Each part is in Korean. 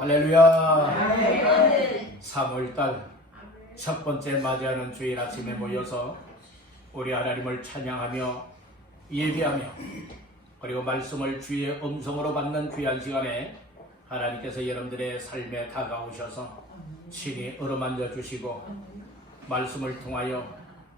할렐루야. 3월달 첫 번째 맞이하는 주일 아침에 모여서 우리 하나님을 찬양하며 예배하며 그리고 말씀을 주의 음성으로 받는 귀한 시간에 하나님께서 여러분들의 삶에 다가오셔서 친히 어루만져 주시고 말씀을 통하여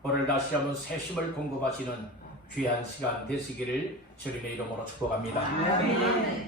오늘 다시 한번 새 힘을 공급하시는 귀한 시간 되시기를 주님의 이름으로 축복합니다.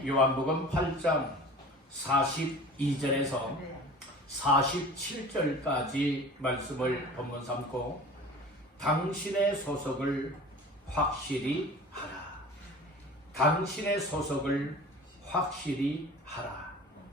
요한복음 8장 42절에서 47절까지 말씀을 본문 삼고 당신의 소속을 확실히 하라. 당신의 소속을 확실히 하라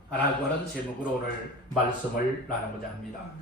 라고 하는 제목으로 오늘 말씀을 나누고자 합니다.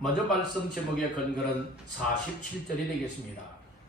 먼저 말씀 제목의 근거는 47절이 되겠습니다.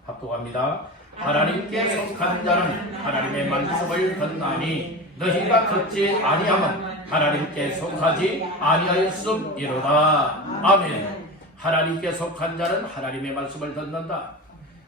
합독합니다. 하나님께 속한 자는 하나님의 말씀을 듣나니 너희가 듣지 아니하면 하나님께 속하지 아니하였음이로다. 아멘. 하나님께 속한 자는 하나님의 말씀을 듣는다.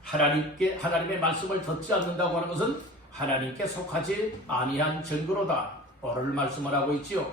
하나님의 말씀을 듣지 않는다고 하는 것은 하나님께 속하지 아니한 증거로다. 오늘 말씀을 하고 있지요.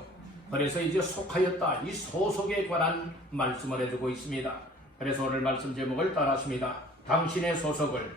그래서 이제 속하였다. 이 소속에 관한 말씀을 해주고 있습니다. 그래서 오늘 말씀 제목을 따라하십니다. 당신의 소속을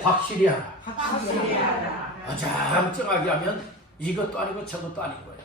확실히 하라. 어장쩡하게 하면 이것도 아니고 저것도 아닌 거예요.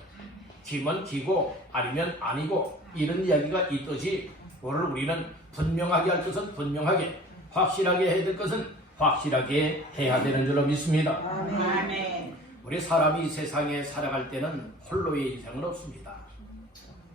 기면 기고 아니면 아니고 이런 이야기가 있듯이 오늘 우리는 분명하게 할 것은 분명하게, 확실하게 해야 될 것은 확실하게 해야 되는 줄로 믿습니다. 아멘. 우리 사람이 세상에 살아갈 때는 홀로의 인생은 없습니다.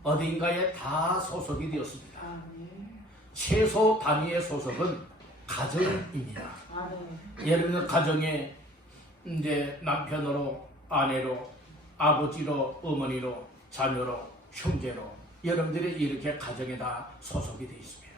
어딘가에 다 소속이 되었습니다. 최소 단위의 소속은 가정입니다. 예를 들어 가정에 이제 남편으로, 아내로, 아버지로, 어머니로, 자녀로, 형제로 여러분들이 이렇게 가정에 다 소속이 되어 있습니다.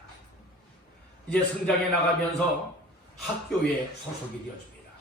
이제 성장해 나가면서 학교에 소속이 되어집니다.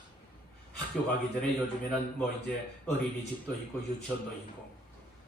학교 가기 전에 요즘에는 뭐 이제 어린이집도 있고 유치원도 있고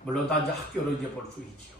물론 다 이제 학교로 이제 볼 수 있죠.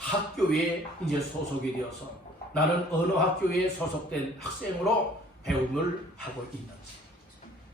학교에 이제 소속이 되어서 나는 어느 학교에 소속된 학생으로 배움을 하고 있는지,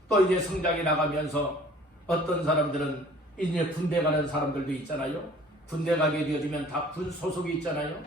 또 이제 성장해 나가면서 어떤 사람들은 이제 군대 가는 사람들도 있잖아요. 군대 가게 되어지면 다 군 소속이 있잖아요.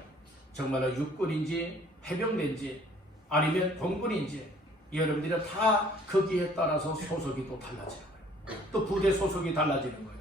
정말로 육군인지 해병대인지 아니면 공군인지 여러분들은 다 거기에 따라서 소속이 또 달라지는 거예요. 또 부대 소속이 달라지는 거예요.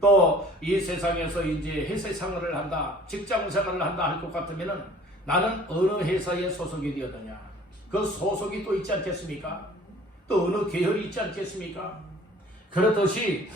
또 이 세상에서 이제 회사 생활을 한다, 직장 생활을 한다 할 것 같으면은 나는 어느 회사에 소속이 되었느냐, 그 소속이 또 있지 않겠습니까? 또 어느 계열이 있지 않겠습니까? 그렇듯이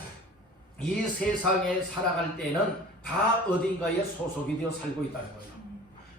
이 세상에 살아갈 때는 다 어딘가에 소속이 되어 살고 있다는 거예요.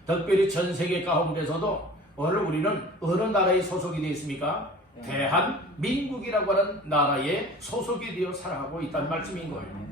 특별히 전 세계 가운데서도 오늘 우리는 어느 나라에 소속이 되어 있습니까? 대한민국이라고 하는 나라에 소속이 되어 살아가고 있다는 말씀인 거예요.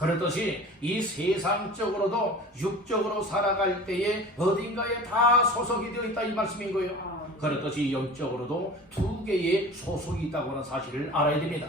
그렇듯이 이 세상적으로도 육적으로 살아갈 때에 어딘가에 다 소속이 되어 있다 이 말씀인 거예요. 그렇듯이 영적으로도 두 개의 소속이 있다고 하는 사실을 알아야 됩니다.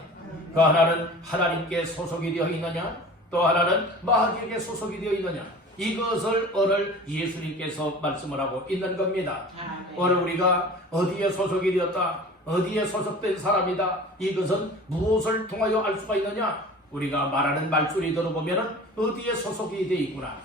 그 하나는 하나님께 소속이 되어 있느냐, 또 하나는 마귀에게 소속이 되어 있느냐, 이것을 오늘 예수님께서 말씀을 하고 있는 겁니다. 오늘 우리가 어디에 소속이 되었다, 어디에 소속된 사람이다, 이것은 무엇을 통하여 알 수가 있느냐? 우리가 말하는 말소리 들어보면 어디에 소속이 되어 있구나.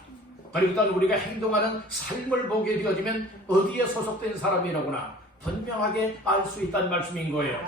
그리고 일단 우리가 행동하는 삶을 보게 되어지면 어디에 소속된 사람이라구나 분명하게 알 수 있다는 말씀인 거예요.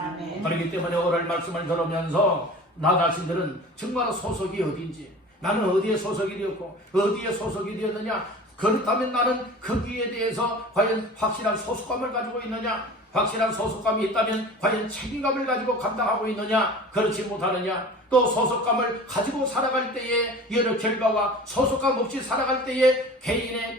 그렇기 때문에 오늘 말씀을 들으면서 나 자신들은 정말 소속이 어딘지, 나는 어디에 소속이 되었고 어디에 소속이 되었느냐, 그렇다면 나는 거기에 대해서 과연 확실한 소속감을 가지고 있느냐, 확실한 소속감이 있다면 과연 책임감을 가지고 감당하고 있느냐, 그렇지 못하느냐, 또 소속감을 가지고 살아갈 때에 여러 결과와 소속감 없이 살아갈 때에 개인의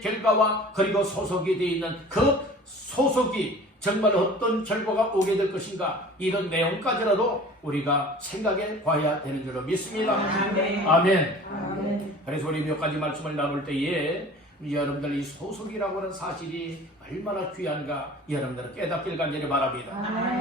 결과와 그리고 소속이 되어 있는 그 소속이 정말 어떤 결과가 오게 될 것인가, 이런 내용까지라도 우리가 생각해 봐야 되는 줄로 믿습니다. 아멘. 아멘. 그래서 우리 몇 가지 말씀을 나눌 때에 여러분들 이 소속이라고 하는 사실이 얼마나 귀한가 여러분들은 깨닫길 간절히 바랍니다.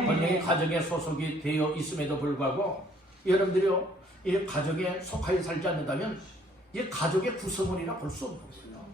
분명히 가정에 소속이 되어 있음에도 불구하고 여러분들이요, 이 가정에 속하여 살지 않는다면 이 가족의 구성원이라 볼 수 없는 거예요.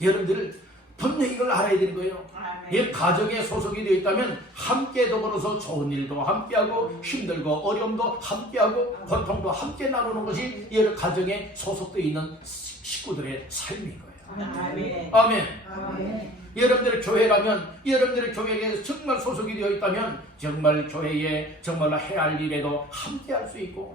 여러분들 분명히 이걸 알아야 되는 거예요. 이 가정에 소속이 되어 있다면 함께 더불어서 좋은 일도 함께하고 힘들고 어려움도 함께하고 고통도 함께 나누는 것이 이 가정에 소속되어 있는 식구들의 삶인 거예요. 아멘. 아멘. 아멘. 여러분들의 교회라면 여러분들의 교회에 정말 소속이 되어 있다면 정말 교회에 정말로 해야 할 일에도 함께 할 수 있고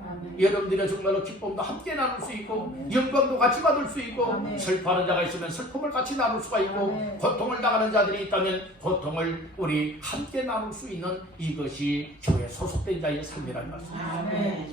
여러분들의 정말로 기쁨도 함께 나눌 수 있고 영광도 같이 받을 수 있고 슬퍼하는 자가 있으면 슬픔을 같이 나눌 수가 있고 고통을 당하는 자들이 있다면 고통을 우리 함께 나눌 수 있는 이것이 교회에 소속된 자의 삶이라는 말씀입니다.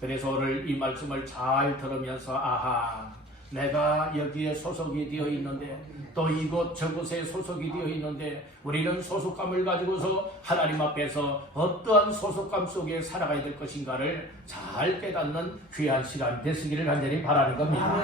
그래서 오늘 이 말씀을 잘 들으면서 아하, 내가 여기에 소속이 되어 있는데 또 이곳 저곳에 소속이 되어 있는데 우리는 소속감을 가지고서 하나님 앞에서 어떠한 소속감 속에 살아가야 될 것인가를 잘 깨닫는 귀한 시간 되시기를 간절히 바라는 겁니다.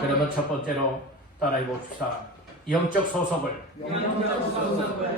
그러면 첫 번째로 따라해 봅시다. 영적 소속을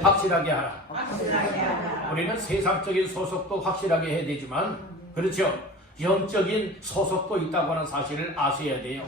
확실하게 하라. 우리는 세상적인 소속도 확실하게 해야 되지만 그렇죠. 영적인 소속도 있다고 하는 사실을 아셔야 돼요.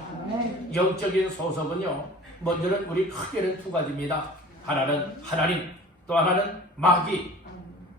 영적인 소속은요, 먼저는 우리 크게는 두 가지입니다. 하나는 하나님, 또 하나는 마귀.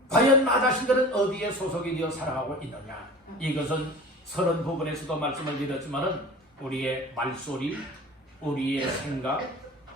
과연 나 자신들은 어디에 소속이 되어 살아가고 있느냐? 이것은 서른 부분에서도 말씀을 드렸지만은 우리의 말소리, 우리의 생각,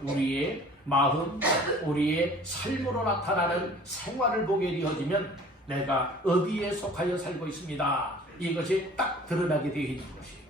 우리의 마음, 우리의 삶으로 나타나는 생활을 보게 되어지면 내가 어디에 속하여 살고 있습니다. 이것이 딱 드러나게 되어 있는 것이에요.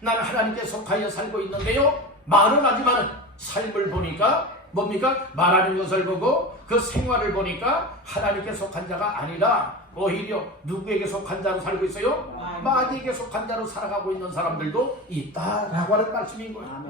나는 하나님께 속하여 살고 있는데요, 말은 하지만 삶을 보니까 뭡니까? 말하는 것을 보고 그 생활을 보니까 하나님께 속한 자가 아니라 오히려 누구에게 속한 자로 살고 있어요? 마귀에게 속한 자로 살아가고 있는 사람들도 있다라고 하는 말씀인 거예요.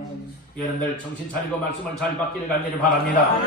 여러분들 정신 차리고 말씀을 잘 받기를 간절히 바랍니다.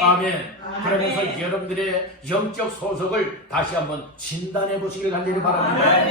아멘. 그러면서 여러분들의 영적 소속을 다시 한번 진단해 보시길 간절히 바랍니다.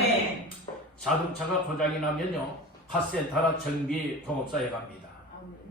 자동차가 고장이 나면요, 카센터나 정비 공업사에 갑니다.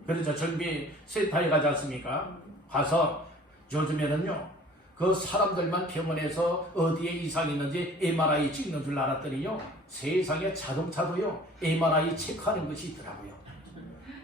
그래서 정비 센터에 가지 않습니까? 가서 요즘에는요, 그 사람들만 병원에서 어디에 이상이 있는지 MRI 찍는 줄 알았더니요, 세상에 자동차도요 MRI 체크하는 것이 있더라고요.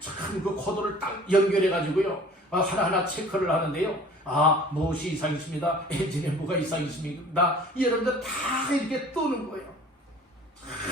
참 그 코드를 딱 연결해 가지고요 하나하나 체크를 하는데요, 아, 무엇이 이상이 있습니다, 엔진에 뭐가 이상이 있습니다, 여러분들 다 이렇게 뜨는 거예요.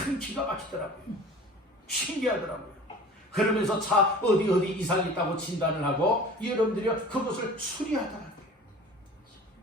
참 기가 막히더라고요. 신기하더라고요. 그러면서 차 어디 이상이 있다고 진단을 하고 여러분들이 그것을 수리하더라고요.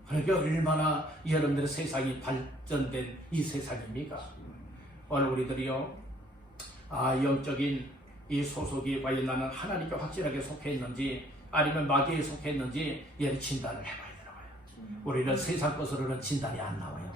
그러니까 얼마나 여러분들의 세상이 발전된 이 세상입니까? 오늘 우리들이요, 영적인 이 소속이 과연 나는 하나님께 확실하게 속해 있는지 아니면 마귀에 속해 있는지 얘를 진단을 해봐야 되나봐요. 우리는 세상 것으로는 진단이 안 나와요.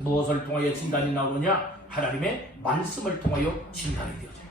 무엇을 통하여 진단이 나오느냐? 하나님의 말씀을 통하여 진단이 되어져요.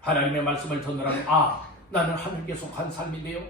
하나님의 말씀을 듣느라고 나는 하나님께 속한 삶인데요,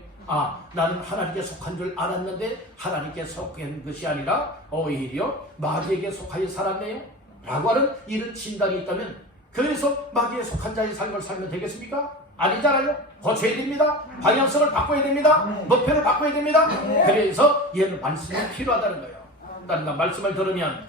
나는 하나님께 속한 줄 알았는데 하나님께 속한 것이 아니라 오히려 마귀에게 속하여 살았네요 라고 하는 이런 진단이 있다면, 그래서 마귀에 속한 자의 삶을 살면 되겠습니까? 아니잖아요. 고쳐야 됩니다. 방향성을 바꿔야 됩니다. 목표를 바꿔야 됩니다. 그래서 얘는 말씀이 필요하다는 거예요. 그러니까 말씀을 들으면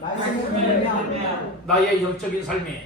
나의 영적인 삶이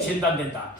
진단된다.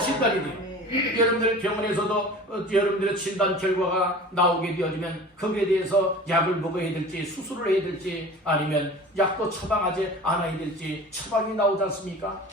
진단이 돼요. 여러분들 병원에서도 여러분들의 진단 결과가 나오게 되어지면 거기에 대해서 약을 먹어야 될지 수술을 해야 될지 아니면 약도 처방하지 않아야 될지 처방이 나오지 않습니까?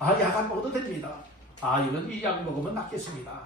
약 안 먹어도 됩니다. 이건 이 약 먹으면 낫겠습니다.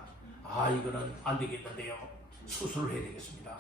이거는 안 되겠는데요, 수술을 해야 되겠습니다.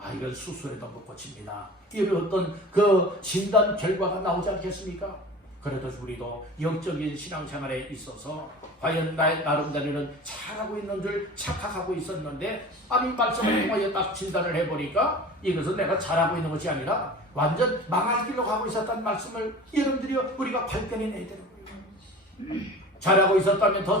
이건 수술해도 못 고칩니다. 이런 어떤 그 진단 결과가 나오지 않겠습니까? 그래도 우리도 영적인 신앙생활에 있어서 과연 나의 나름대로는 잘하고 있는 줄 착각하고 있었는데, 말씀을 통하여 딱 진단을 해보니까 이것은 내가 잘하고 있는 것이 아니라 완전 망할 길로 가고 있었다는 말씀을 여러분들이 우리가 발견해내야 되는 거예요. 잘하고 있었다면 더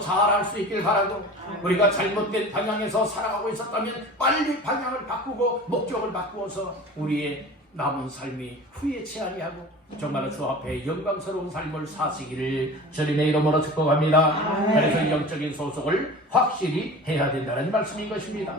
잘할 수 있길 바라고, 우리가 잘못된 방향에서 살아가고 있었다면 빨리 방향을 바꾸고 목적을 바꾸어서 우리의 남은 삶이 후회치 아니하고 정말로 주 앞에 영광스러운 삶을 사시기를 주님의 이름으로 축복합니다. 그래서 영적인 소속을 확실히 해야 된다는 말씀인 것입니다.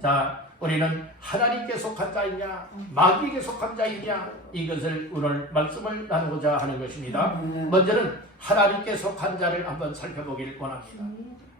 자, 우리는 하나님께 속한 자이냐 마귀에게 속한 자이냐, 이것을 오늘 말씀을 나누고자 하는 것입니다. 먼저는 하나님께 속한 자를 한번 살펴보길 원합니다.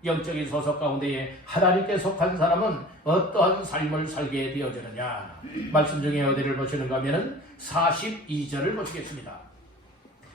영적인 소속 가운데에 하나님께 속한 사람은 어떠한 삶을 살게 되어지느냐. 말씀 중에 어디를 보시는가 하면 42절을 보시겠습니다.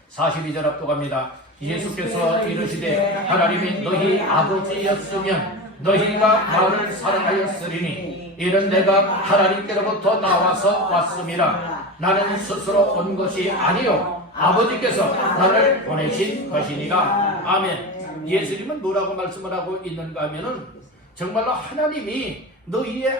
42절 압독합니다. 예수께서 이르시되 하나님이 너희 아버지였으면 너희가 나를 사랑하였으리니 이는 내가 하나님께로부터 나와서 왔음이라. 나는 스스로 온 것이 아니요 아버지께서 나를 보내신 것이니라. 아멘. 예수님은 뭐라고 말씀을 하고 있는가 하면은 정말로 하나님이 너희의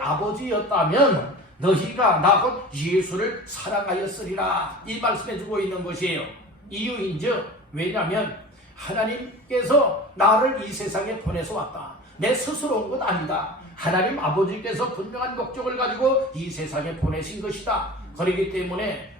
아버지였다면 너희가 나 곧 예수를 사랑하였으리라. 이 말씀해 주고 있는 것이에요. 이유인즉 왜냐하면 하나님께서 나를 이 세상에 보내서 왔다. 내 스스로 온 건 아니다. 하나님 아버지께서 분명한 목적을 가지고 이 세상에 보내신 것이다. 그렇기 때문에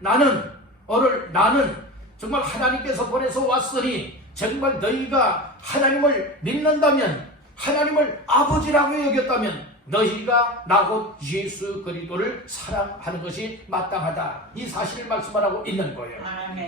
나는 정말 하나님께서 보내서 왔으니 정말 너희가 하나님을 믿는다면, 하나님을 아버지라고 여겼다면 너희가 나 곧 예수 그리스도를 사랑하는 것이 마땅하다. 이 사실을 말씀하고 있는 거예요.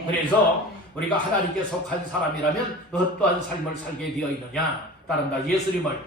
그래서 우리가 하나님께 속한 사람이라면 어떠한 삶을 살게 되어 있느냐? 따른다. 예수님을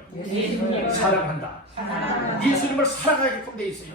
사랑한다. 예수님을 사랑하게끔 되어 있어요.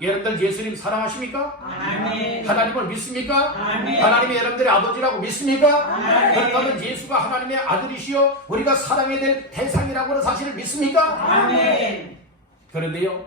여러분들 예수님 사랑하십니까? 하나님을 믿습니까? 하나님이 여러분들의 아버지라고 믿습니까? 그렇다면 예수가 하나님의 아들이시여 우리가 사랑해야 될 대상이라고 하는 사실을 믿습니까? 그런데요,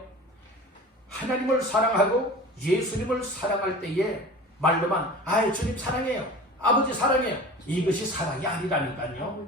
하나님을 사랑하고 예수님을 사랑할 때에 말로만 주님 사랑해요, 아버지 사랑해요, 이것이 사랑이 아니라니까요.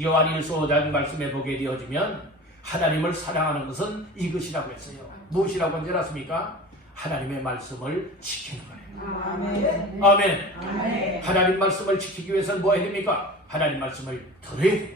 요한일서 5장 말씀에 보게 되어지면 하나님을 사랑하는 것은 이것이라고 했어요. 무엇이라고 한지 아십니까? 하나님의 말씀을 지키는 거예요. 아멘. 하나님 말씀을 지키기 위해서는 뭐 해야 됩니까? 하나님 말씀을 들어야 돼요.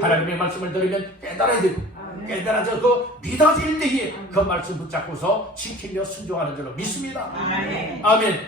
하나님의 말씀을 들으면 깨달아야 되고, 깨달아서 그 믿어질 때에 그 말씀 붙잡고서 지키며 순종하는 줄로 믿습니다. 아멘.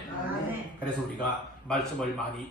그래서 우리가 말씀을 많이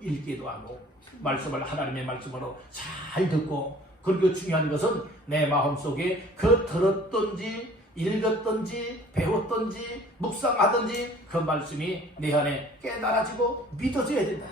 읽기도 하고 말씀을 하나님의 말씀으로 잘 듣고, 그리고 중요한 것은 내 마음속에 그 들었던지 읽었던지 배웠던지 묵상하던지 그 말씀이 내 안에 깨달아지고 믿어져야 된다.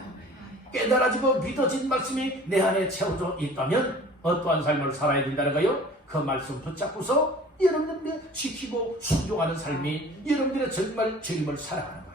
깨달아지고 믿어진 말씀이 내 안에 채워져 있다면 어떠한 삶을 살아야 된다는 거요? 그 말씀 붙잡고서 여러분들 지키고 순종하는 삶이 여러분들의 정말 주님을 사랑하는 거예요.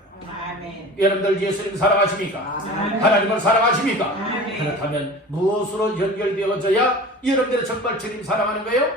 여러분들 예수님 사랑하십니까? 하나님을 사랑하십니까? 그렇다면 무엇으로 연결되어져야 여러분들의 정말 주님 사랑하는 거예요?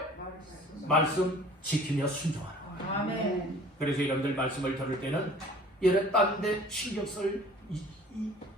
말씀 지키며 순종하는 거예요. 그래서 여러분들 말씀을 들을 때는 이런 딴 데 신경 쓸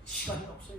시간이 없어요.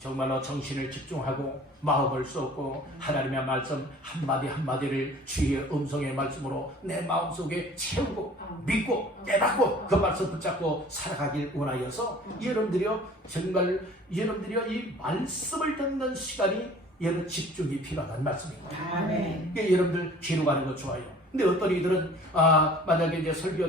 정말로 정신을 집중하고 마음을 쏟고 하나님의 말씀 한마디 한마디를 주의 음성의 말씀으로 내 마음속에 채우고 믿고 깨닫고 그 말씀 붙잡고 살아가길 원하여서 여러분들이요, 정말 여러분들이요, 이 말씀을 듣는 시간이 여러분 집중이 필요하다는 말씀입니다. 그러니까 여러분들 기록하는 거 좋아요. 근데 어떤 이들은 만약에 이제 설교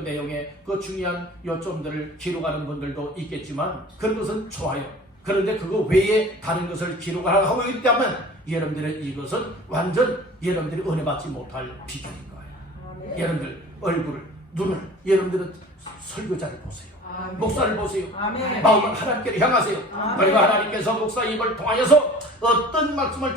내용에 그 중요한 요점들을 기록하는 분들도 있겠지만 그런 것은 좋아요. 그런데 그거 외에 다른 것을 기록하고 있다면 여러분들의 이것은 완전 여러분들이 은혜 받지 못할 비결인 거예요. 여러분들 얼굴을, 눈을, 여러분들은 설교자를 보세요. 목사를 보세요. 마음을 하나님께로 향하세요. 그리고 하나님께서 목사 입을 통하여서 어떤 말씀을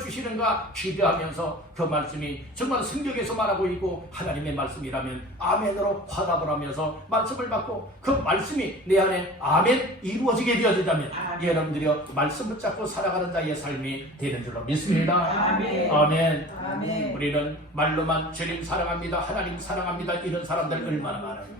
주시는가 기대하면서 그 말씀이 정말 성경에서 말하고 있고 하나님의 말씀이라면 아멘으로 화답을 하면서 말씀을 받고 그 말씀이 내 안에 아멘 이루어지게 되어지다면 여러분들이 말씀 붙잡고 살아가는 자의 삶이 되는 줄로 믿습니다. 아멘. 우리는 말로만 주님 사랑합니다, 하나님 사랑합니다 이런 사람들 얼마나 많아요.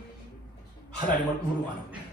하나님을 우롱하는 거예요.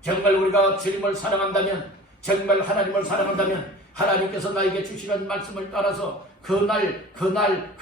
정말 우리가 주님을 사랑한다면, 정말 하나님을 사랑한다면 하나님께서 나에게 주시는 말씀을 따라서 그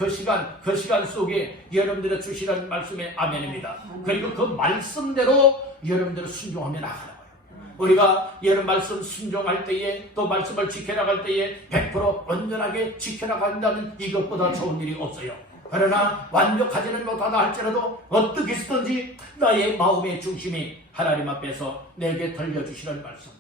시간 속에 여러분들의 주시는 말씀에 아멘입니다. 그리고 그 말씀대로 여러분들을 순종하며 나가는 거예요. 우리가 여러분 말씀 순종할 때에 또 말씀을 지켜나갈 때에 100% 온전하게 지켜나간다면 이것보다 좋은 일이 없어요. 그러나 완벽하지는 못하다 할지라도 어떻게 쓰든지 나의 마음의 중심이 하나님 앞에서 내게 들려주시는 말씀,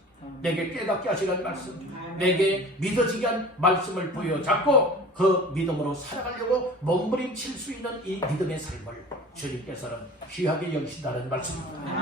내게 깨닫게 하시는 말씀, 내게 믿어지게 한 말씀을 부여잡고 그 믿음으로 살아가려고 몸부림칠 수 있는 이 믿음의 삶을 주님께서는 귀하게 여기신다는 말씀입니다.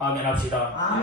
아멘 합시다.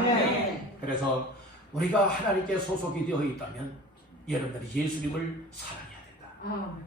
그래서 우리가 하나님께 소속이 되어 있다면 여러분들이 예수님을 사랑해야 된다.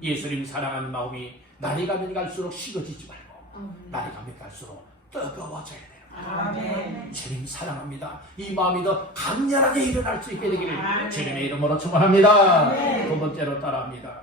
예수님 사랑하는 마음이 날이 가면 갈수록 식어지지 말고 날이 가면 갈수록 뜨거워져야 돼요. 아멘. 주님 사랑합니다. 이 마음이 더 강렬하게 일어날 수 있게 되기를 주님의 이름으로 축원합니다. 두 번째로 따라합니다.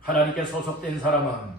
하나님께 소속된 사람은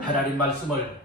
하나님 말씀을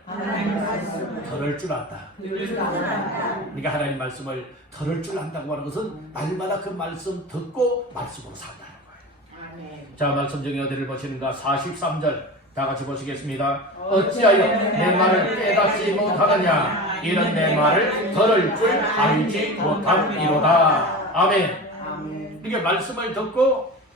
들을 줄 안다. 그러니까 하나님 말씀을 들을 줄 안다고 하는 것은 날마다 그 말씀 듣고 말씀으로 산다는 거예요. 자, 말씀 중에 어디를 보시는가? 43절 다 같이 보시겠습니다. 어찌하여 내 말을 깨닫지 못하느냐? 이런 내 말을 들을 줄 알지 못함이로다. 아멘. 이게 말씀을 듣고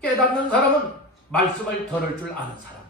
깨닫는 사람은 말씀을 들을 줄 아는 사람.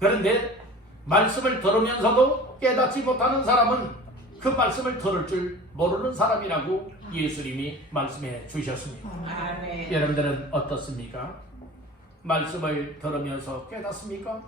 그런데 말씀을 들으면서도 깨닫지 못하는 사람은 그 말씀을 들을 줄 모르는 사람이라고 예수님이 말씀해 주셨습니다. 여러분들은 어떻습니까? 말씀을 들으면서 깨닫습니까?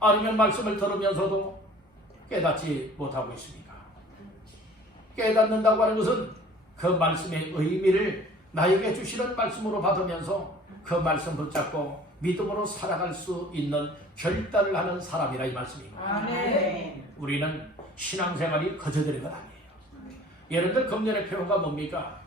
아니면 말씀을 들으면서도 깨닫지 못하고 있습니까? 깨닫는다고 하는 것은 그 말씀의 의미를 나에게 주시는 말씀으로 받으면서 그 말씀 붙잡고 믿음으로 살아갈 수 있는 결단을 하는 사람이라 이 말씀입니다. 우리는 신앙생활이 거저되는 건 아니에요. 여러분들 금년의 표현가 뭡니까?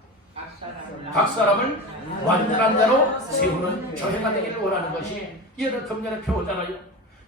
각 사람을 완전한 자로 세우는 교회가 되기를 원하는 것이 여러분 금년의 표어잖아요.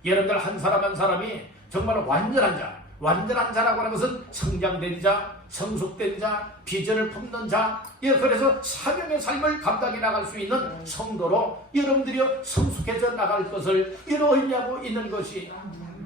여러분들 한 사람 한 사람이 정말 완전한 자, 완전한 자라고 하는 것은 성장된 자, 성숙된 자, 비전을 품는 자, 그래서 사명의 삶을 감당해 나갈 수 있는 성도로 여러분들이 성숙해져 나갈 것을 의미하고 있는 것이,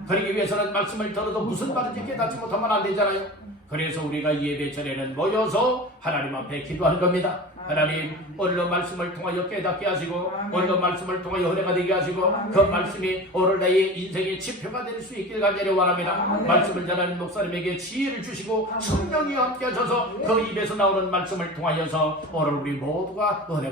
그러기 위해서는 말씀을 들어도 무슨 말인지 깨닫지 못하면 안 되잖아요. 그래서 우리가 예배 전에는 모여서 하나님 앞에 기도하는 겁니다. 하나님, 오늘도 말씀을 통하여 깨닫게 하시고 오늘도 말씀을 통하여 은혜가 되게 하시고 그 말씀이 오늘 나의 인생의 지표가 될 수 있길 간절히 원합니다. 말씀을 전하는 목사님에게 지혜를 주시고 성령이 함께 하셔서 그 입에서 나오는 말씀을 통하여서 오늘 우리 모두가 은혜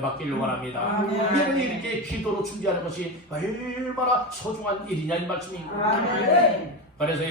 받기를 원합니다. 여러분이 이렇게 기도로 준비하는 것이 얼마나 소중한 일이냐 이 말씀입니다. 그래서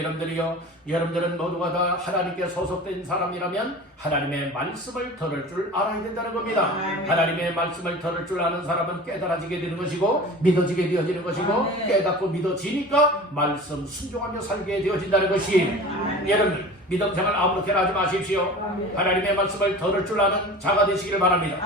여러분들은 모두가 다 하나님께 소속된 사람이라면 하나님의 말씀을 들을 줄 알아야 된다는 겁니다. 하나님의 말씀을 들을 줄 아는 사람은 깨달아지게 되는 것이고 믿어지게 되어지는 것이고 깨닫고 믿어지니까 말씀 순종하며 살게 되어진다는 것이, 여러분 믿음 생활 아무렇게나 하지 마십시오. 하나님의 말씀을 들을 줄 아는 자가 되시기를 바랍니다.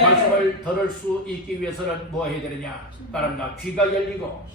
말씀을 들을 수 있기 위해서는 뭐 해야 되느냐? 따릅니다. 귀가 열리고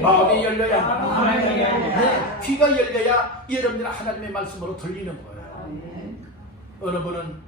마음이 열려야 한다. 귀가 열려야 여러분들 하나님의 말씀으로 들리는 거예요. 어느 분은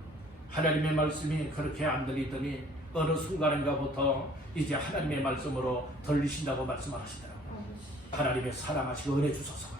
하나님의 말씀이 그렇게 안 들리더니 어느 순간인가부터 이제 하나님의 말씀으로 들리신다고 말씀하시더라고요. 하나님의 사랑하시고 은혜 주소서.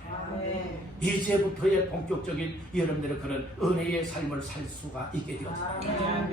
이제부터의 본격적인 여러분들의 그런 은혜의 삶을 살 수가 있게 되었습니다.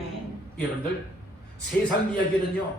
여러분들 세상 이야기는요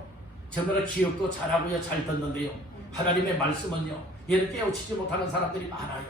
정말 기억도 잘하고요 잘 듣는데요, 하나님의 말씀은요 얘를 깨우치지 못하는 사람들이 많아요.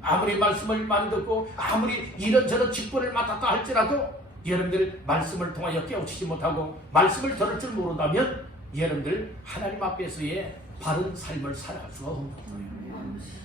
아무리 말씀을 많이 듣고 아무리 이런저런 직분을 맡았다 할지라도 여러분들 말씀을 통하여 깨우치지 못하고 말씀을 들을 줄 모른다면 여러분들 하나님 앞에서의 바른 삶을 살아갈 수가 없는 거예요.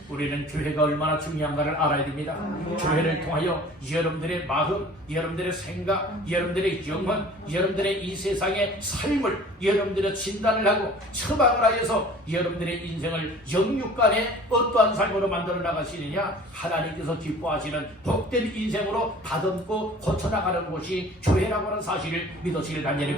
우리는 교회가 얼마나 중요한가를 알아야 됩니다. 교회를 통하여 여러분들의 마음, 여러분들의 생각, 여러분들의 영혼, 여러분들의 이 세상의 삶을 여러분들의 진단을 하고 처방을 하여서 여러분들의 인생을 영육간에 어떠한 삶으로 만들어 나가시느냐, 하나님께서 기뻐하시는 복된 인생으로 다듬고 고쳐나가는 곳이 교회라고 하는 사실을 믿으시길 간절히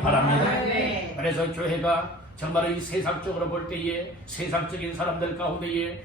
바랍니다. 그래서 교회가 정말 이 세상적으로 볼 때에 세상적인 사람들 가운데에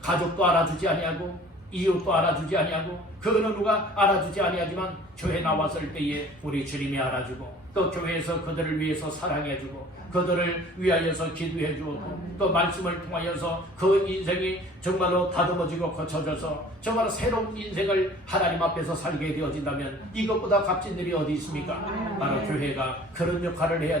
가족도 알아주지 아니하고 이웃도 알아주지 아니하고 그 어느 누가 알아주지 아니하지만 교회 나왔을 때에 우리 주님이 알아주고 또 교회에서 그들을 위해서 사랑해주고 그들을 위하여서 기도해주고 또 말씀을 통하여서 그 인생이 정말로 다듬어지고 고쳐져서 정말 새로운 인생을 하나님 앞에서 살게 되어진다면 이것보다 값진 일이 어디 있습니까? 바로 교회가 그런 역할을 해야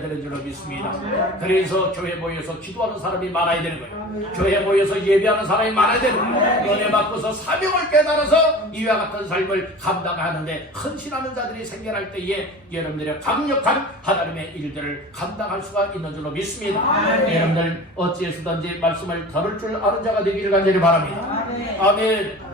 되는 줄로 믿습니다. 그래서 교회 모여서 기도하는 사람이 많아야 되는 거예요. 교회 모여서 예배하는 사람이 많아야 되는 거예요. 은혜 받고서 사명을 깨달아서 이와 같은 삶을 감당하는데 헌신하는 자들이 생겨날 때에 여러분들의 강력한 하나님의 일들을 감당할 수가 있는 줄로 믿습니다. 여러분들 어찌해서든지 말씀을 들을 줄 아는 자가 되기를 간절히 바랍니다. 아멘.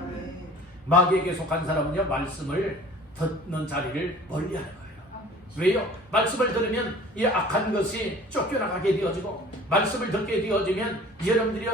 마귀에게 속한 사람은요 말씀을 듣는 자리를 멀리하는 거예요. 왜요? 말씀을 들으면 이 악한 것이 쫓겨나가게 되어지고, 말씀을 듣게 되어지면 여러분들이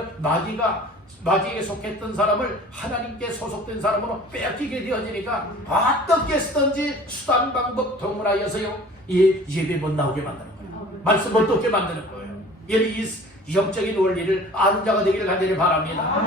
마귀에게 속했던 사람을 하나님께 소속된 사람으로 빼앗기게 되어지니까 어떻게 쓰든지 수단 방법 동원하여서요 예배 못 나오게 만드는 거예요. 말씀 못 듣게 만드는 거예요. 이 영적인 원리를 아는 자가 되기를 간절히 바랍니다.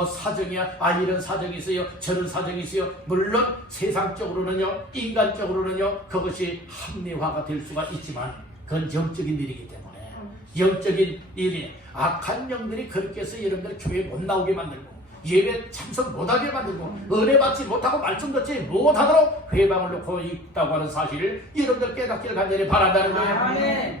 사정이야, 이런 사정이 있어요, 저런 사정이 있어요. 물론 세상적으로는요, 인간적으로는요, 그것이 합리화가 될 수가 있지만 그건 영적인 일이기 때문에, 영적인 일이 악한 영들이 그렇게 해서 여러분들 교회 못 나오게 만들고, 예배 참석 못하게 만들고, 은혜 받지 못하고 말씀 듣지 못하도록 회방을 놓고 있다고 하는 사실을 여러분들 깨닫기를 간절히 바란다는 거예요. 아멘.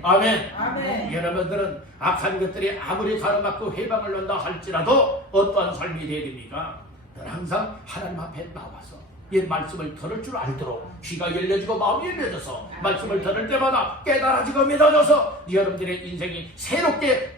아멘. 아멘. 여러분들은 악한 것들이 아무리 가로막고 회방을 놓는다 할지라도 어떠한 삶이 되어야 됩니까? 항상 하나님 앞에 나와서 이 말씀을 들을 줄 알도록 귀가 열려지고 마음이 열려져서 말씀을 들을 때마다 깨달아지고 믿어져서 여러분들의 인생이 새롭게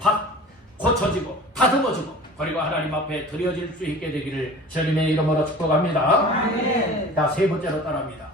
고쳐지고 다듬어지고, 그리고 하나님 앞에 드려질 수 있게 되기를 주님의 이름으로 축복합니다. 아멘. 자, 세 번째로 따라합니다.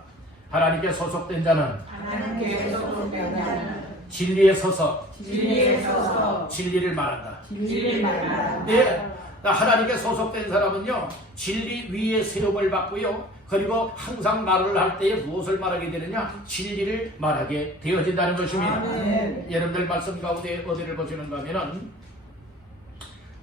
하나님께 소속된 자는 하나님께 소속된 자는 진리에 서서 진리에 서서 진리를 말한다. 진리를 말한다. 네, 하나님께 소속된 사람은요, 진리 위에 세움을 받고요, 그리고 항상 말을 할 때에 무엇을 말하게 되느냐? 진리를 말하게 되어진다는 것입니다. 아멘. 여러분들 말씀 가운데 어디를 보시는가 하면은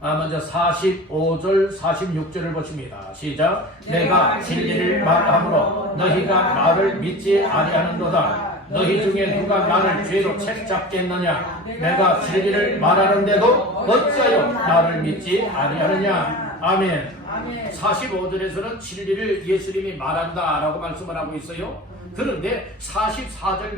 먼저 45절 46절을 보십니다. 시작. 내가 진리를 말함으로 너희가 나를 믿지 아니하는도다. 너희 중에 누가 나를 죄로 책잡겠느냐? 내가 진리를 말하는데도 어찌하여 나를 믿지 아니하느냐? 아멘. 45절에서는 진리를 예수님이 말한다 라고 말씀을 하고 있어요. 그런데 44절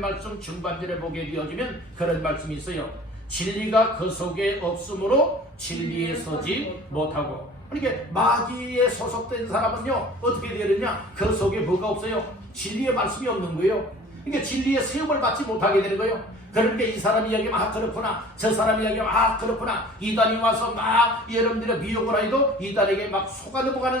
말씀 중반절에 보게 되어지면 그런 말씀이 있어요. 진리가 그 속에 없으므로 진리에 서지 못하고. 그러니까 마귀에 소속된 사람은요, 어떻게 되느냐? 그 속에 뭐가 없어요? 진리의 말씀이 없는 거예요. 그러니까 진리의 세움을 받지 못하게 되는 거예요. 그런데 이 사람이 이야기하면 그렇구나, 저 사람이 이야기하면 그렇구나, 이단이 와서 막 여러분들의 미혹을 하여도 이단에게 막 속아 넘어가는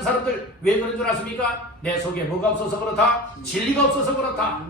사람들, 왜 그런 줄 아십니까? 내 속에 뭐가 없어서 그렇다? 진리가 없어서 그렇다.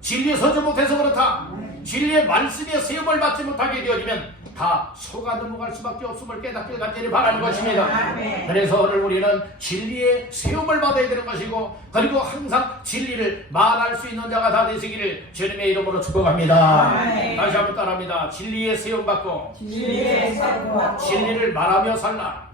진리에 서지 못해서 그렇다. 진리의 말씀에 세움을 받지 못하게 되어지면 다 속아 넘어갈 수밖에 없음을 깨닫기를 간절히 바라는 것입니다. 그래서 오늘 우리는 진리의 세움을 받아야 되는 것이고, 그리고 항상 진리를 말할 수 있는 자가 다 되시기를 주님의 이름으로 축복합니다. 다시 한번 따라합니다. 진리의 세움 받고 진리를 말하며 살라.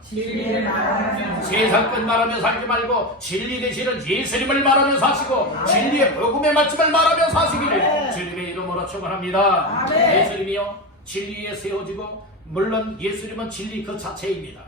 세상 것 말하며 살지 말고 진리 되시는 예수님을 말하며 사시고 진리의 복음의 말씀을 말하며 사시기를 주님의 이름으로 축원합니다. 예수님이요, 진리에 세워지고, 물론 예수님은 진리 그 자체입니다.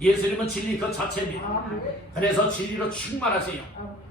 예수님은 진리 그 자체입니다. 그래서 진리로 충만하세요.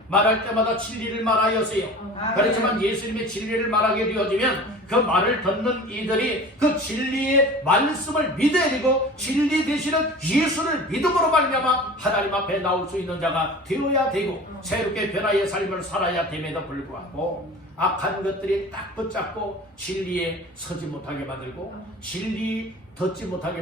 말할 때마다 진리를 말하여세요. 그렇지만 예수님의 진리를 말하게 되어지면 그 말을 듣는 이들이 그 진리의 말씀을 믿어야 되고, 진리 되시는 예수를 믿음으로 말미암아 하나님 앞에 나올 수 있는 자가 되어야 되고, 새롭게 변화의 삶을 살아야 됨에도 불구하고 악한 것들이 딱 붙잡고 진리에 서지 못하게 만들고, 진리 듣지 못하게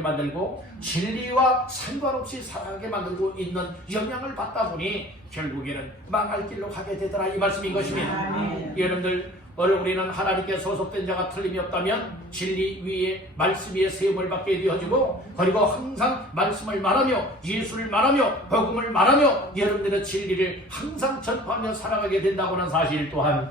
만들고, 진리와 상관없이 살아가게 만들고 있는 영향을 받다 보니 결국에는 망할 길로 가게 되더라, 이 말씀인 것입니다. 여러분들, 우리는 하나님께 소속된 자가 틀림이 없다면 진리 위에 말씀 위에 세움을 받게 되어지고, 그리고 항상 말씀을 말하며 예수를 말하며 복음을 말하며 여러분들의 진리를 항상 전파하며 살아가게 된다고 하는 사실 또한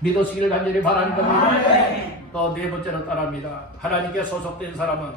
믿으시기를 간절히 바라는 겁니다. 또 네 번째로 따라합니다. 하나님께 소속된 사람은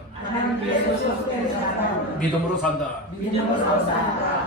믿음으로 산다.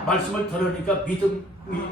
말씀을 들으니까 믿음이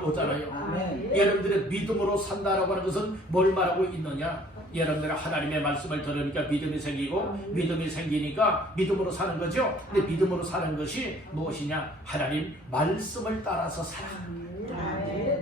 오잖아요. 여러분들의 믿음으로 산다라고 하는 것은 뭘 말하고 있느냐? 여러분들은 하나님의 말씀을 들으니까 믿음이 생기고, 믿음이 생기니까 믿음으로 사는 거죠. 근데 믿음으로 사는 것이 무엇이냐? 하나님 말씀을 따라서 살아.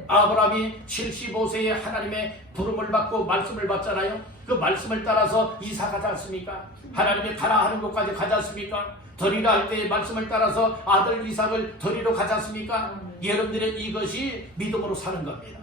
아브라함이 75세에 하나님의 부름을 받고 말씀을 받잖아요. 그 말씀을 따라서 이사 가지 않습니까? 하나님이 가라 하는 곳까지 가지 않습니까? 드리라 할 때의 말씀을 따라서 아들 이삭을 드리러 가지 않습니까? 여러분들의 이것이 믿음으로 사는 겁니다.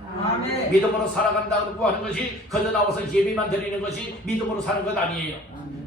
믿음으로 살아간다고 하는 것이, 거저 나와서 예배만 드리는 것이 믿음으로 사는 것 아니에요.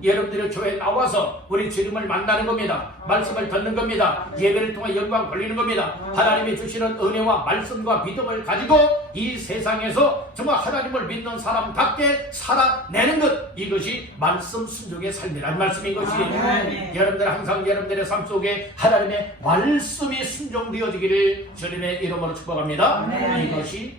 여러분들이 교회에 나와서 우리 주님을 만나는 겁니다. 말씀을 듣는 겁니다. 예배를 통해 영광 돌리는 겁니다. 하나님이 주시는 은혜와 말씀과 믿음을 가지고 이 세상에서 정말 하나님을 믿는 사람답게 살아내는 것, 이것이 말씀 순종의 삶이라는 말씀인 것이에요. 여러분들 항상 여러분들의 삶 속에 하나님의 말씀이 순종되어지기를 주님의 이름으로 축복합니다. 이것이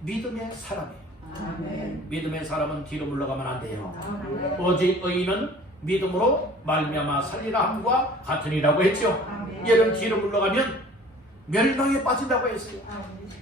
믿음의 사람이에요. 믿음의 사람은 뒤로 물러가면 안 돼요. 오직 의인은 믿음으로 말미암아 살리라 함과 같으니라고 했죠. 여러분 뒤로 물러가면 멸망에 빠진다고 했어요.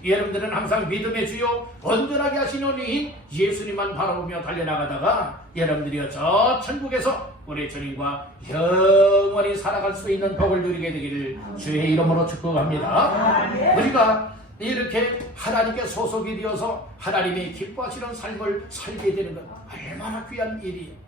여러분들은 항상 믿음의 주요 온전하게 하시는 이인 예수님만 바라보며 달려나가다가 여러분들이 저 천국에서 우리 주님과 영원히 살아갈 수 있는 복을 누리게 되기를 주의 이름으로 축복합니다. 우리가 이렇게 하나님께 소속이 되어서 하나님이 기뻐하시는 삶을 살게 되는 것 얼마나 귀한 일이에요.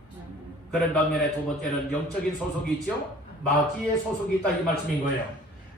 그런 반면에 두 번째는 영적인 소속이 있죠. 마귀의 소속이 있다, 이 말씀인 거예요.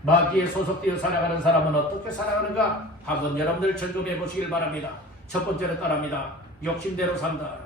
마귀에 소속되어 살아가는 사람은 어떻게 살아가는가 한번 여러분들 점검해 보시길 바랍니다. 첫 번째로 따라합니다. 욕심대로 산다.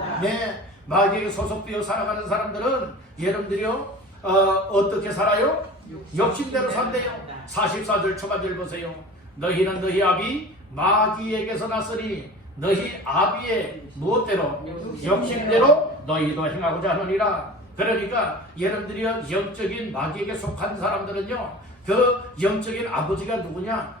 네, 마귀에 소속되어 살아가는 사람들은 여러분들이요 어떻게 살아요? 욕심대로 산대요. 44절 초반절 보세요. 너희는 너희 아비 마귀에게서 났으니 너희 아비의 무엇대로? 욕심대로 너희도 행하고자 하느니라. 그러니까 여러분들이 영적인 마귀에게 속한 사람들은요, 그 영적인 아버지가 누구냐?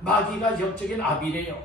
마귀가 영적인 아비래요.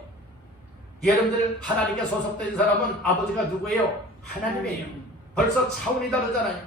여러분들 하나님께 소속된 사람은 아버지가 누구예요? 하나님이에요. 벌써 차원이 다르잖아요.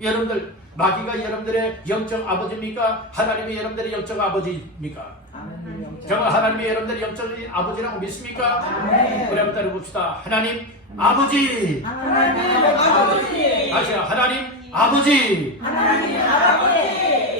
여러분들 마귀가 여러분들의 영적 아버지입니까? 하나님이 여러분들의 영적 아버지입니까? 정말 하나님이 여러분들의 영적인 아버지라고 믿습니까? 우리 한번 따라봅시다. 하나님 아버지. 다시 하나님 아버지.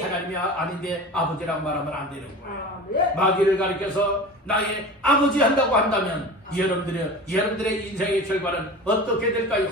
하나님이 아닌데 아버지라고 말하면 안 되는 거예요. 마귀를 가리켜서 나의 아버지 한다고 한다면 여러분들의 인생의 결과는 어떻게 될까요?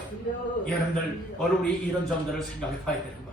여러분들 오늘 우리 이런 점들을 생각해 봐야 되는 거예요.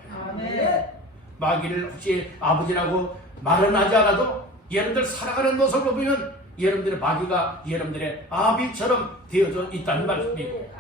마귀를 혹시 아버지라고 말은 하지 않아도 여러분들 살아가는 모습을 보면 여러분들의 마귀가 여러분들의 아비처럼 되어져 있다는 말씀이고,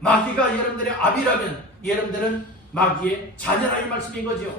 마귀가 여러분들의 아비라면 여러분들은 마귀의 자녀라 이 말씀인 거죠.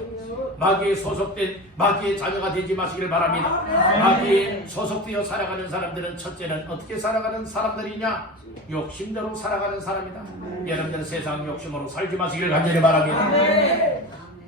마귀에 소속된 마귀의 자녀가 되지 마시길 바랍니다. 마귀에 소속되어 살아가는 사람들은 첫째는 어떻게 살아가는 사람들이냐? 욕심대로 살아가는 사람이다. 여러분들은 세상 욕심으로 살지 마시길 간절히 바랍니다.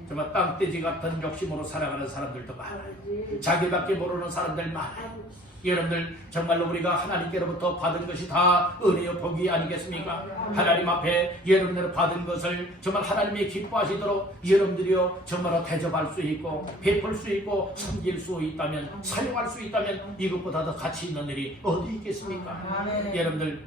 정말 땅돼지 같은 욕심으로 살아가는 사람들도 많아요. 자기밖에 모르는 사람들 많아요. 여러분들 정말로 우리가 하나님께로부터 받은 것이 다 은혜요 복이 아니겠습니까? 하나님 앞에 여러분들 받은 것을 정말 하나님이 기뻐하시도록 여러분들이요 정말로 대접할 수 있고 베풀 수 있고 섬길 수 있다면, 사용할 수 있다면 이것보다 더 가치 있는 일이 어디 있겠습니까? 여러분들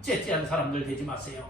째째한 사람들 되지 마세요.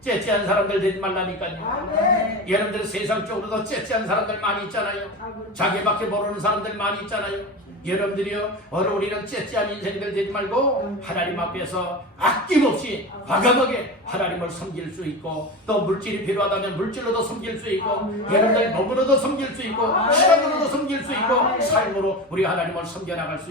째째한 사람들 되지 말라니까요. 여러분들 세상적으로도 째째한 사람들 많이 있잖아요. 자기밖에 모르는 사람들 많이 있잖아요. 여러분들이요 오늘 우리는 째째한 인생들 되지 말고 하나님 앞에서 아낌없이 과감하게 하나님을 섬길 수 있고, 또 물질이 필요하다면 물질로도 섬길 수 있고, 여러분들 몸으로도 섬길 수 있고, 시간으로도 섬길 수 있고, 삶으로 우리 하나님을 섬겨나갈 수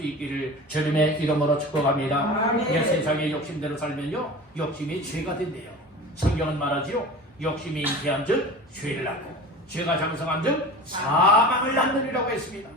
있기를 주님의 이름으로 축복합니다. 이 세상에 욕심대로 살면요 욕심이 죄가 된대요. 성경은 말하지요, 욕심이 잉태한 즉 죄를 낳고 죄가 장성한 즉 사망을 낳느니라고 했습니다.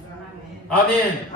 아멘.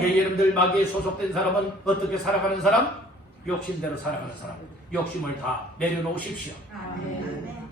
예, 여러분들 마귀에 소속된 사람은 어떻게 살아가는 사람? 욕심대로 살아가는 사람. 욕심을 다 내려놓으십시오.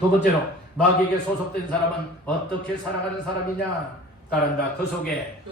두 번째로 마귀에게 소속된 사람은 어떻게 살아가는 사람이냐? 따른다. 그 속에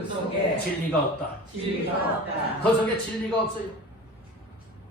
진리가 없다. 그 속에 진리가 없어요.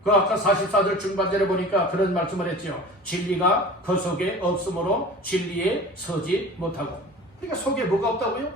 그 아까 44절 중반절에 보니까 그런 말씀을 했죠. 진리가 그 속에 없으므로 진리에 서지 못하고. 그러니까 속에 뭐가 없다고요?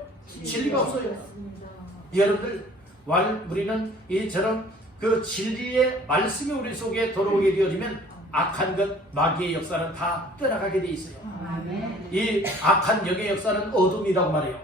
진리가 없어요. 여러분들 우리는 이처럼 그 진리의 말씀이 우리 속에 들어오게 되어지면 악한 것, 마귀의 역사는 다 떠나가게 돼 있어요. 이 악한 영의 역사는 어둠이라고 말해요.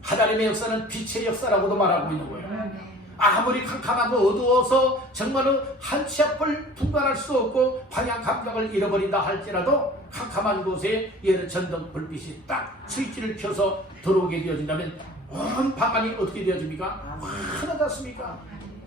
하나님의 역사는 빛의 역사라고도 말하고 있는 거예요. 아무리 캄캄하고 어두워서 정말로 한 치 앞을 분간할 수 없고 방향 감각을 잃어버린다 할지라도 캄캄한 곳에 예를 전등 불빛이 딱 스위치를 켜서 들어오게 되어진다면 온 방안이 어떻게 되어집니까? 하나닿습니까?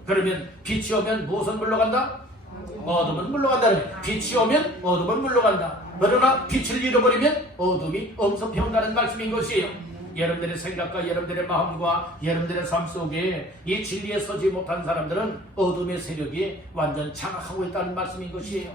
그러면 빛이 오면 무엇은 물러간다? 어둠은 물러간다는 거예요. 빛이 오면 어둠은 물러간다. 그러나 빛을 잃어버리면 어둠이 엄습해온다는 말씀인 것이에요. 여러분들의 생각과 여러분들의 마음과 여러분들의 삶 속에 이 진리에 서지 못한 사람들은 어둠의 세력이 완전 장악하고 있다는 말씀인 것이에요.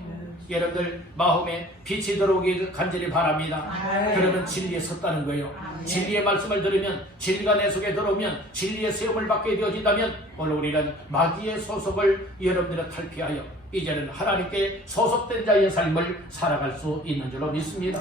여러분들 마음에 빛이 들어오길 간절히 바랍니다. 그러면 진리에 섰다는 거예요. 진리의 말씀을 들으면 진리가 내 속에 들어오면 진리의 세움을 받게 되어진다면 오늘 우리는 마귀의 소속을 여러분들을 탈피하여 이제는 하나님께 소속된 자의 삶을 살아갈 수 있는 줄로 믿습니다.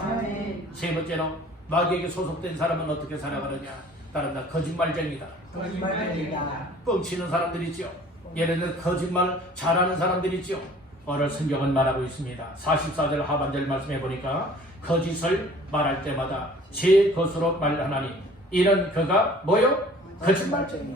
세 번째로 마귀에게 소속된 사람은 어떻게 살아가느냐? 다른 다 거짓말쟁이다. 거짓말쟁이다. 뻥치는 사람들 있죠. 예를 들어 거짓말 잘하는 사람들 있죠. 오늘 성경은 말하고 있습니다. 44절 하반절 말씀해 보니까 거짓을 말할 때마다 제 것으로 말하나니 이런 그가 뭐요? 거짓말쟁이.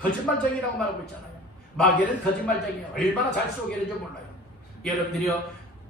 거짓말쟁이라고 말하고 있잖아요. 마귀는 거짓말쟁이에요. 얼마나 잘 속이는지 몰라요. 여러분들이요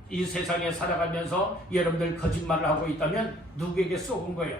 이 세상에 살아가면서 여러분들 거짓말을 하고 있다면 누구에게 쏘은 거예요?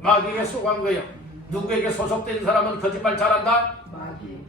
마귀에게 쏘은 거예요. 누구에게 소속된 사람은 거짓말 잘한다?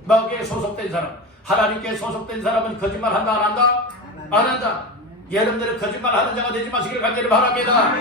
마귀에 소속된 사람. 하나님께 소속된 사람은 거짓말 한다 안 한다? 안 한다. 여러분들은 거짓말 하는 자가 되지 마시길 간절히 바랍니다.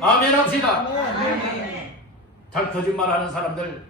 아멘 합시다. 잘 거짓말하는 사람들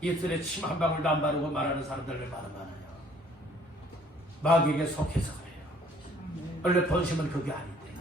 입술에 침 한 방울도 안 바르고 말하는 사람들 얼마나 많아요. 마귀에게 속해서 그래요. 원래 본심은 그게 아닌데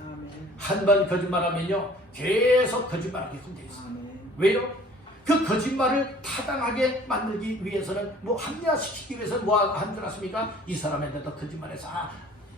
한 번 거짓말하면요 계속 거짓말하게끔 돼 있어요. 왜요? 그 거짓말을 타당하게 만들기 위해서는 뭐 합리화시키기 위해서는 뭐 한 줄 아십니까? 이 사람한테도 거짓말해서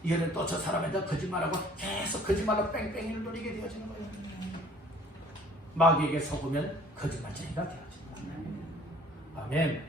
얘는 또 저 사람한테 거짓말하고 계속 거짓말로 뺑뺑이를 돌리게 되어지는 거예요. 마귀에게 속으면 거짓말쟁이가 되어진다. 아멘.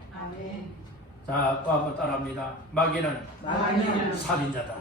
자, 또 한번 따라합니다. 마귀는 살인자다.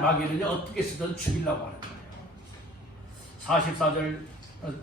마귀는 어떻게 쓰든 죽이려고 하는 거예요. 44절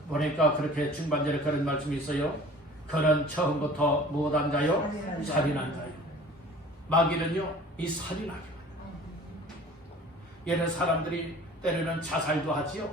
보니까 그렇게 중반절에 그런 말씀이 있어요. 그는 처음부터 무엇한 자요? 살인한 자요. 마귀는요 이 살인하게 얘는 사람들이 때로는 자살도 하지요.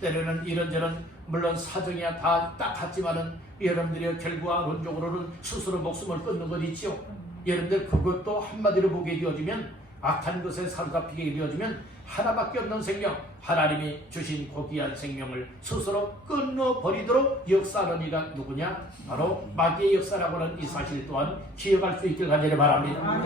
때로는 이런저런 물론 사정이야 다 딱하지만은 여러분들이 결과론적으로는 스스로 목숨을 끊는 것 있죠. 여러분들 그것도 한마디로 보게 되어지면 악한 것에 사로잡히게 되어지면 하나밖에 없는 생명, 하나님이 주신 고귀한 생명을 스스로 끊어버리도록 역사하는 이가 누구냐? 바로 마귀의 역사라고 하는 이 사실 또한 기억할 수 있길 간절히 바랍니다.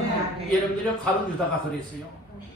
여러분들이 가룟 유다가 그랬어요.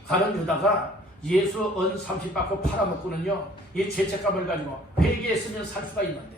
가룟 유다가 예수 은 30 받고 팔아먹고는요 이 죄책감을 가지고 회개했으면 살 수가 있는데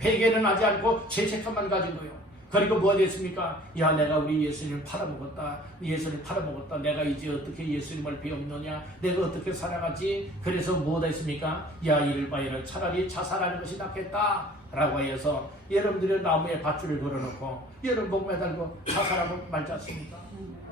회개는 하지 않고 죄책감만 가진 거예요. 그리고 뭐가 됐습니까? 야 내가 우리 예수님을 팔아먹었다. 예수님을 팔아먹었다. 내가 이제 어떻게 예수님을 배웠느냐? 내가 어떻게 살아가지? 그래서 뭐가 됐습니까? 야 이를 바에는 차라리 자살하는 것이 낫겠다 라고 해서 여러분들이 나무에 밧줄을 걸어놓고 여러분 목 매달고 자살하고 말지 않습니까?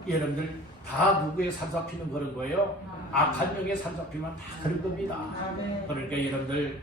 여러분들 다 누구의 사로잡히는 그런 거예요? 악한 영의 사로잡히면 다 그런 겁니다. 그러니까 여러분들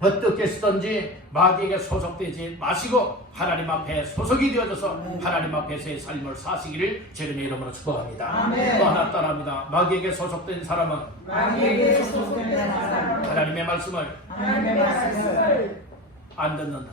어떻게 쓰든지 마귀에게 소속되지 마시고 하나님 앞에 소속이 되어져서 하나님 앞에서의 삶을 사시기를 주님의 이름으로 축복합니다. 또 하나 따라합니다. 마귀에게 소속된 사람은 하나님의 말씀을 안 듣는다.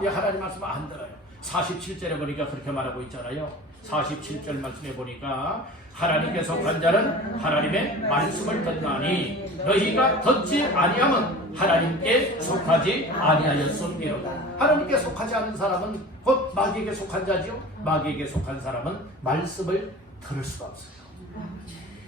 이 하나님 말씀을 안 들어요. 47절에 보니까 그렇게 말하고 있잖아요. 47절 말씀에 보니까 하나님께 속한 자는 하나님의 말씀을 듣나니 너희가 듣지 아니하면 하나님께 속하지 아니하였음이로다. 하나님께 속하지 않은 사람은 곧 마귀에게 속한 자죠. 마귀에게 속한 사람은 말씀을 들을 수가 없어요.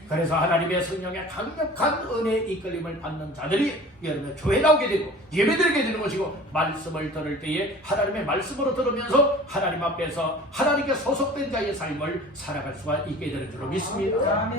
그래서 하나님의 성령의 강력한 은혜의 이끌림을 받는 자들이 여러분의 교회에 나오게 되고 예배드리게 되는 것이고 말씀을 들을 때에 하나님의 말씀으로 들으면서 하나님 앞에서 하나님께 소속된 자의 삶을 살아갈 수가 있게 되는 줄로 믿습니다.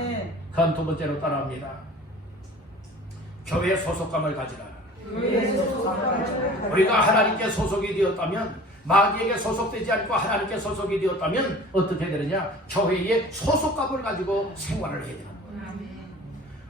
그럼 두 번째로 따라합니다. 교회의 소속감을 가지라. 우리가 하나님께 소속이 되었다면 마귀에게 소속되지 않고 하나님께 소속이 되었다면 어떻게 되느냐? 교회의 소속감을 가지고 생활을 해야 되는 거예요.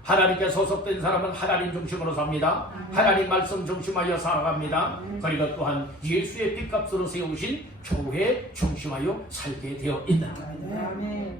하나님께 소속된 사람은 하나님 중심으로 삽니다. 하나님 말씀 중심하여 살아갑니다. 그리고 또한 예수의 핏값으로 세우신 교회 중심하여 살게 되어 있는 거예요.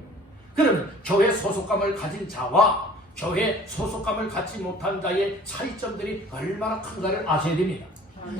그러면 교회 소속감을 가진 자와 교회 소속감을 갖지 못한 자의 차이점들이 얼마나 큰가를 아셔야 됩니다.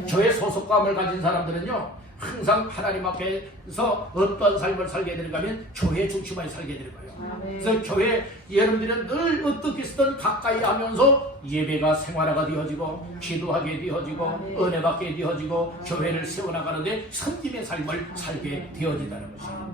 교회 소속감을 가진 사람들은요 항상 하나님 앞에서 어떤 삶을 살게 되는가 하면 교회 중심하에 살게 되는 거예요. 그래서 교회 여러분들은 늘 어떻게 쓰든 가까이 하면서 예배가 생활화가 되어지고 기도하게 되어지고 은혜 받게 되어지고 교회를 세워나가는데 섬김의 삶을 살게 되어진다는 것이에요.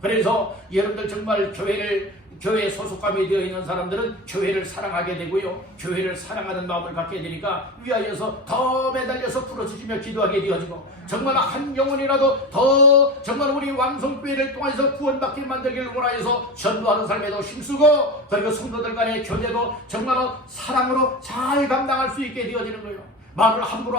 그래서 여러분들 정말 교회에 소속감이 되어 있는 사람들은 교회를 사랑하게 되고요. 교회를 사랑하는 마음을 갖게 되니까 위하여서 더 매달려서 부르짖으며 기도하게 되어지고 정말 한 영혼이라도 더 정말 우리 왕성교회를 통해서 구원받게 만들기를 원하여서 전도하는 삶에도 힘쓰고 그리고 성도들 간의 교제도 정말 사랑으로 잘 감당할 수 있게 되어지는 거예요. 말을 함부로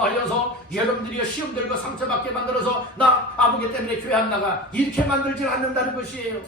하여서 여러분들이 시험 들고 상처받게 만들어서 나 아무개 때문에 교회 안 나가 이렇게 만들지 않는다는 것이에요.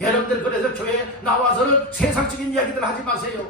여러분들 그래서 교회에 나와서는 세상적인 이야기들 하지 마세요.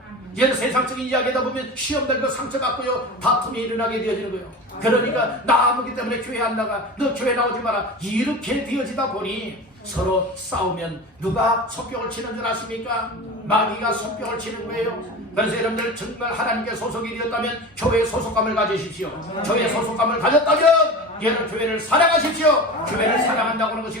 얘는 세상적인 이야기다 보면 시험 들고 상처받고요 다툼이 일어나게 되어지는 거예요. 그러니까 나 아무개 때문에 교회 안 나가 너 교회 나오지 마라 이렇게 되어지다 보니 서로 싸우면 누가 손뼉을 치는 줄 아십니까? 마귀가 손뼉을 치는 거예요. 그래서 여러분들 정말 하나님께 소속이 되었다면 교회에 소속감을 가지십시오. 교회에 소속감을 가졌다면 여러분 교회를 사랑하십시오. 교회를 사랑한다고 하는 것이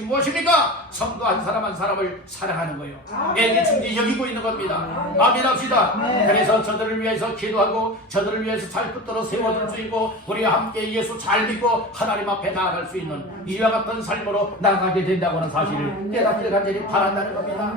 무엇입니까? 성도 한 사람 한 사람을 사랑하는 거예요. 애지중지 여기고 있는 겁니다. 아멘 합시다. 그래서 저들을 위해서 기도하고 저들을 위해서 잘 붙들어 세워줄 수 있고 우리 함께 예수 잘 믿고 하나님 앞에 나아갈 수 있는 이와 같은 삶으로 나아가게 된다고 하는 사실을 깨닫기를 간절히 바란다는 겁니다.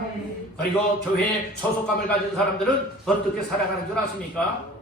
그리고 교회에 소속감을 가진 사람들은 어떻게 살아가는 줄 아십니까?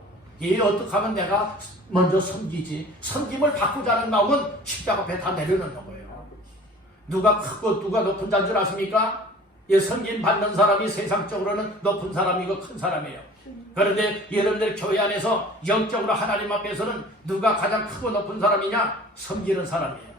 어떻게 하면 내가 먼저 섬기지 섬김을 바꾸자는 마음은 십자가 앞에 다 내려놓는 거예요. 누가 크고 누가 높은 자인 줄 아십니까? 섬김 받는 사람이 세상적으로는 높은 사람이고 큰 사람이에요. 그런데 여러분들 교회 안에서 영적으로 하나님 앞에서는 누가 가장 크고 높은 사람이냐? 섬기는 사람이에요.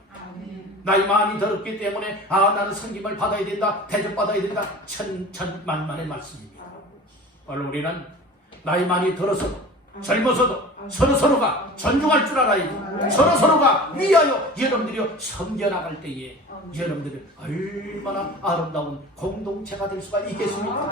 나의 마음이 더럽기 때문에 나는 섬김을 받아야 된다 대접받아야 된다 천만만의 말씀입니다. 오늘 우리는 나이 많이 들어서도 젊어서도 서로가 존중할 줄 알아야 서로가 위하여 여러분들이 섬겨나갈 때에 여러분들이 얼마나 아름다운 공동체가 될 수가 있겠습니까?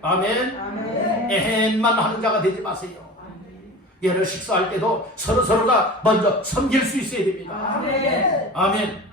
아멘. 에헴만 하는 자가 되지 마세요. 여러 식사할 때도 서로가 먼저 섬길 수 있어야 됩니다. 아멘.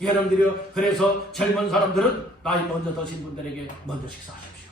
여러분들이 그래서 젊은 사람들은 나이 먼저 드신 분들에게 먼저 식사하십시오.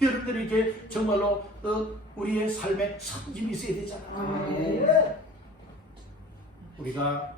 여러분들이 이렇게 정말로 우리의 삶에 섬김이 있어야 되잖아요. 우리가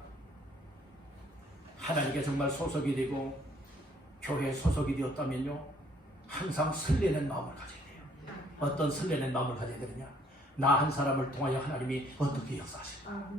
하나님께 정말 소속이 되고 교회에 소속이 되었다면요 항상 설레는 마음을 가져야 돼요. 어떤 설레는 마음을 가져야 되느냐? 나 한 사람을 통하여 하나님이 어떻게 역사하실까?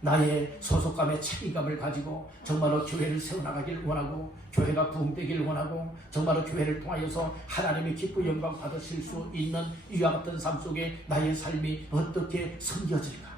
나의 소속감의 책임감을 가지고 정말로 교회를 세워나가길 원하고 교회가 부흥되길 원하고 정말로 교회를 통하여서 하나님의 기쁘 영광 받으실 수 있는 이와 같은 삶 속에 나의 삶이 어떻게 섬겨질까?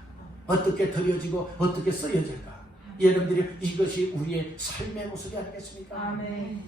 어떻게 드려지고 어떻게 쓰여질까? 여러분들이 이것이 우리의 삶의 모습이 아니겠습니까? 아멘.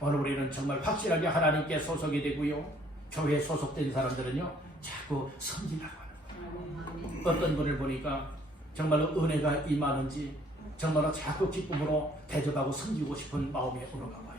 오늘 우리는 정말 확실하게 하나님께 소속이 되고요 교회에 소속된 사람들은요 자꾸 섬기라고 하는 거예요. 어떤 분을 보니까 정말로 은혜가 임하는지 정말로 자꾸 기쁨으로 대접하고 섬기고 싶은 마음이 올라가 봐요.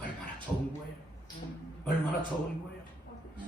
얼마나 좋은 거예요. 얼마나 좋은 거예요.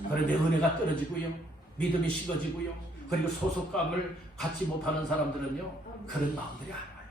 그런데 은혜가 떨어지고요 믿음이 식어지고요 그리고 소속감을 갖지 못하는 사람들은요 그런 마음들이 안 와요.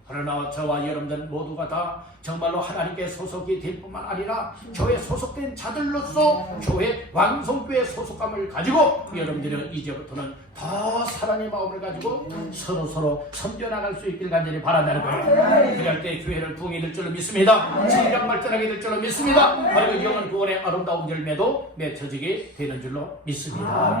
그러나 저와 여러분들 모두가 다 정말로 하나님께 소속이 될 뿐만 아니라 교회에 소속된 자들로서 교회 왕성교회 소속감을 가지고 여러분들은 이제부터는 더 사랑의 마음을 가지고 서로 섬겨나갈 수 있길 간절히 바란다는 거예요. 그럴 때 교회를 부흥이 될 줄로 믿습니다. 성장 발전하게 될 줄로 믿습니다. 그리고 영혼 구원의 아름다운 열매도 맺혀지게 되는 줄로 믿습니다.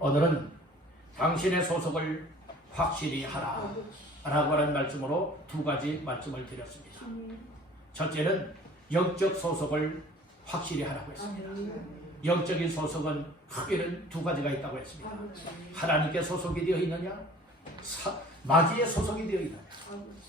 오늘은 당신의 소속을 확실히 하라 라고 하는 말씀으로 두 가지 말씀을 드렸습니다. 첫째는 영적 소속을 확실히 하라고 했습니다. 영적인 소속은 크게는 두 가지가 있다고 했습니다. 하나님께 소속이 되어 있느냐 마귀에 소속이 되어 있느냐.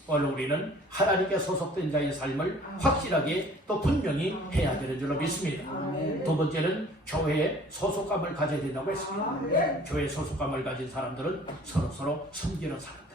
오늘 우리는 하나님께 소속된 자의 삶을 확실하게 또 분명히 해야 되는 줄로 믿습니다. 두 번째는 교회에 소속감을 가져야 된다고 했습니다. 교회에 소속감을 가진 사람들은 서로 섬기는 사람들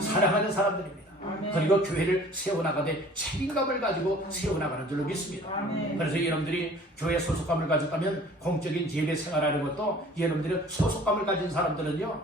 사랑하는 사람들입니다. 그리고 교회를 세워나가되 책임감을 가지고 세워나가는 줄로 믿습니다. 그래서 여러분들이 교회 소속감을 가졌다면 공적인 예배 생활하는 것도 여러분들이 소속감을 가진 사람들은요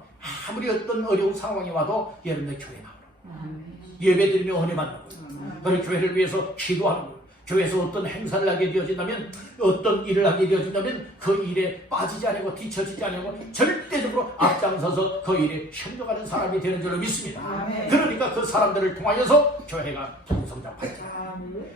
아무리 어떤 어려운 상황이 와도 여러분들 교회 나오고 예배 드리며 은혜 받는 거예요. 그리고 교회를 위해서 기도하는 거예요. 교회에서 어떤 행사를 하게 되어진다면 어떤 일을 하게 되어진다면 그 일에 빠지지 않고 뒤처지지 않고 절대적으로 앞장서서 그 일에 협력하는 사람이 되는 줄로 믿습니다. 그러니까 그 사람들을 통하여서 교회가 풍성장하죠.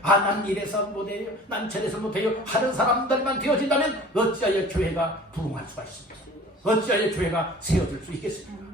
난 이래서 못해요, 난 저래서 못해요 하는 사람들만 되어진다면 어찌하여 교회가 부흥할 수가 있습니까? 어찌하여 교회가 세워질 수 있겠습니까?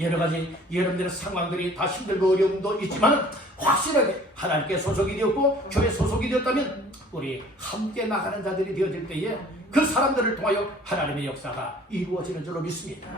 여러 가지 여러분들의 상황들이 다 힘들고 어려움도 있지만 확실하게 하나님께 소속이 되었고 교회 소속이 되었다면 우리 함께 나가는 자들이 되어질 때에 그 사람들을 통하여 하나님의 역사가 이루어지는 줄로 믿습니다.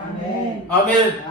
아멘.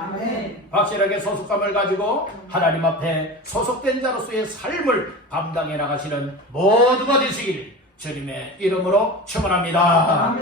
확실하게 소속감을 가지고 하나님 앞에 소속된 자로서의 삶을 감당해 나가시는 모두가 되시길 주님의 이름으로 축원합니다.